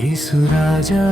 యేసురాజా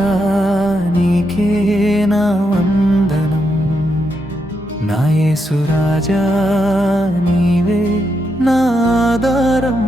నీకే నా వందనం, నా యేసురాజా నీవే నా ఆధారం.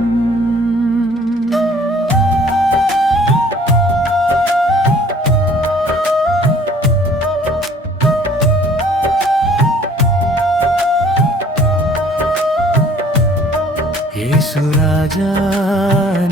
యేసురాజా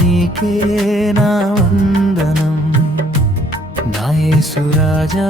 నీకే నా వందనం, నా యేసురాజా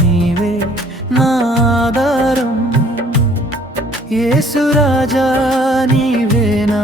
నీవే నా ఆధారం. యేసురాజా నీవే నా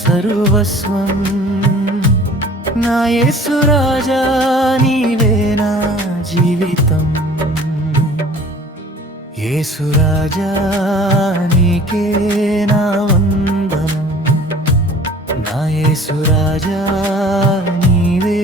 సర్వస్వం, నా యేసురాజా నీవే నా జీవితం. యేసురాజా నీకే నా వందనం, నా యేసురాజా నీవే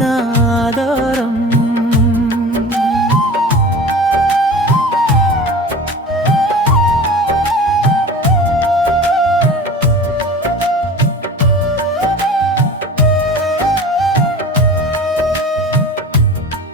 నా ఆధారం.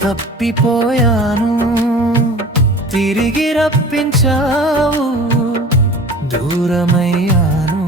తప్పిపోయాను తిరిగి రప్పించావు, దూరమయ్యాను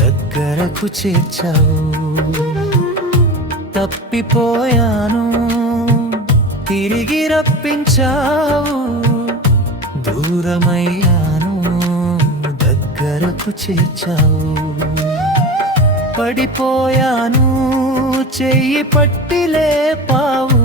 దగ్గరకు చేర్చావు. తప్పిపోయాను తిరిగి రప్పించావు, దూరమయ్యాను దగ్గరకు చేర్చావు. పడిపోయాను చెయ్యి పట్టి లేపావు,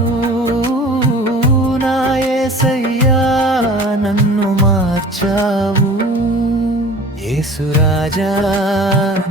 నా యేసయ్యా నన్ను మార్చావు. యేసురాజా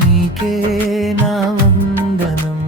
నీకే నా వందనం,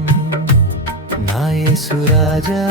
నా యేసురాజా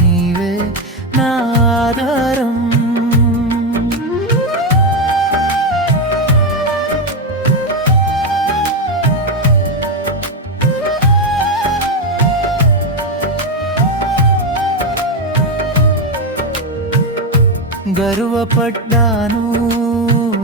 నీవే నా ఆధారం. గర్వపడ్డాను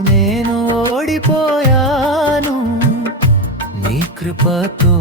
నేను ఓడిపోయాను, నీ కృపతో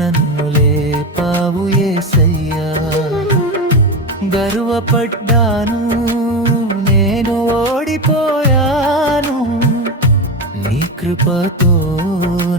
నన్ను లేపావు యేసయ్యా. గర్వపడ్డాను నేను ఓడిపోయాను, నీ కృపతో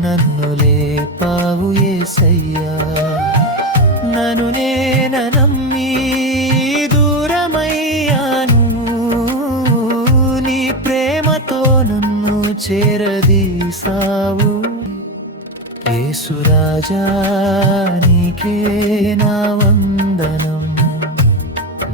నన్ను లేపావు యేసయ్యా. నన్ను నేను నమ్మి దూరమయ్యాను, నీ ప్రేమతో నన్ను చేరదీసావు. యేసురాజా నీకే నా వందనం,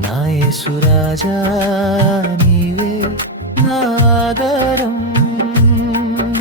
నా యేసురాజా నీవే నా ఆధారం.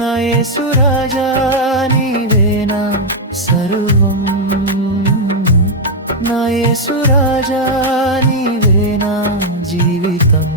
నా యేసురాజా నీవే నా సర్వం, నా యేసురాజా నీవే నా జీవితం.